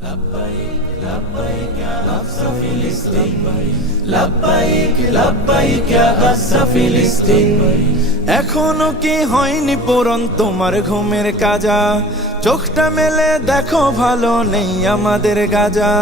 لبيك لبيك يا أقصى فلسطين لبيك لبيك يا أقصى فلسطين এখনো কি হয়নি পূরণ তোমার ঘুমের কাজা? চোখটা মেলে দেখো ভালো নেই আমাদের গাজা।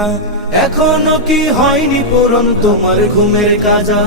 এখনো কি হয়নি পূরণ তোমার ঘুমের কাজা?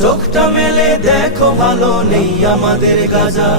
চোখটা মেলে দেখো ভালো নেই আমাদের গাজা।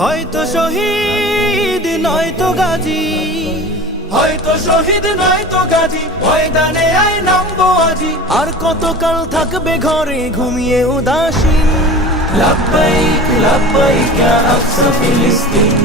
হয়তো শহীদ নয়তো গাজী, হয়তো শহীদ নয়তো গাজী, ময়দানে আয় নামবো আজি। আর কতকাল থাকবে ঘরে ঘুমিয়ে উদাসীন? لبيك لبيك يا أقصى فلسطين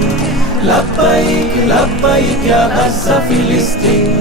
لبيك لبيك يا أقصى فلسطين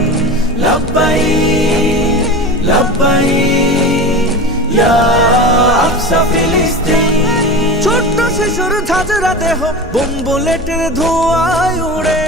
لبيك لبيك يا أقصى فلسطين ছোট্ট শিশুর ঝাঁঝরা দেহ বোম বুলেটের ধোঁয়ায় উড়ে,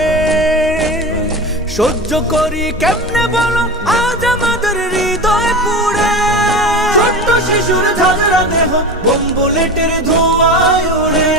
সহ্য করি কেমনে বলো আজ আমাদের হৃদয় পুড়ে। ছোট্ট শিশুর ঝাঁঝরা দেহ বোম বুলেটের ধোঁয়ায় উড়ে,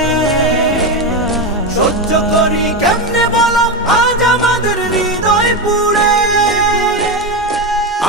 সহ্য করি কেমনে বলো আজ আমাদের হৃদয় পুড়ে।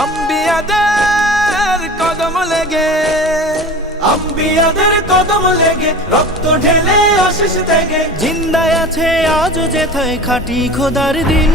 আম্বিয়াদের কদম লেগে, আম্বিয়াদের কদম লেগে রক্ত ঢেলে আশিস থেকে জিন্দায় আছে আজও যেথায় খাটি খোদার দিন।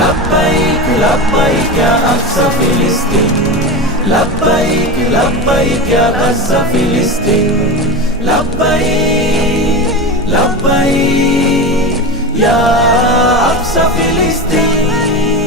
لبيك لبيك يا أقصى فلسطين لبيك لبيك يا أقصى فلسطين لبيك لبيك يا أقصى فلسطين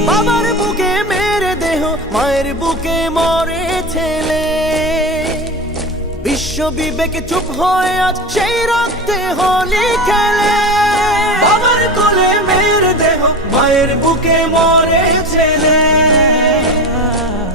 বাবার বুকে মেরে দেহ মায়ের বুকে মরে ছেলে, বিশ্ব বিবেক চুপ হয়ে আজ সেই রক্তে হোলি খেলে। বাবার কোলে মেয়ের দেহ মায়ের বুকে মরে ছেলে,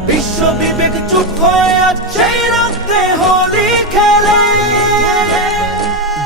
বিশ্ব বিবেক চুপ হয়ে আজ সেই রক্তে হোলি খেলে।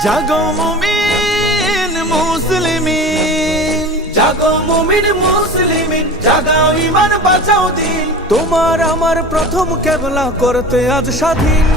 জাগো মুমিন মুসলিমিন, জাগো মুমিন মুসলিমিন, জাগাও ঈমান বাঁচাও দিন। তোমার আমার প্রথম কেবলা করতে আজ স্বাধীন।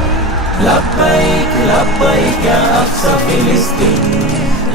لبيك لبيك يا أقصى فلسطين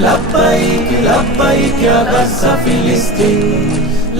لبيك لبيك يا أقصى فلسطين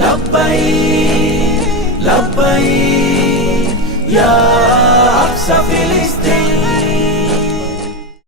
لبيك لبيك يا أقصى فلسطين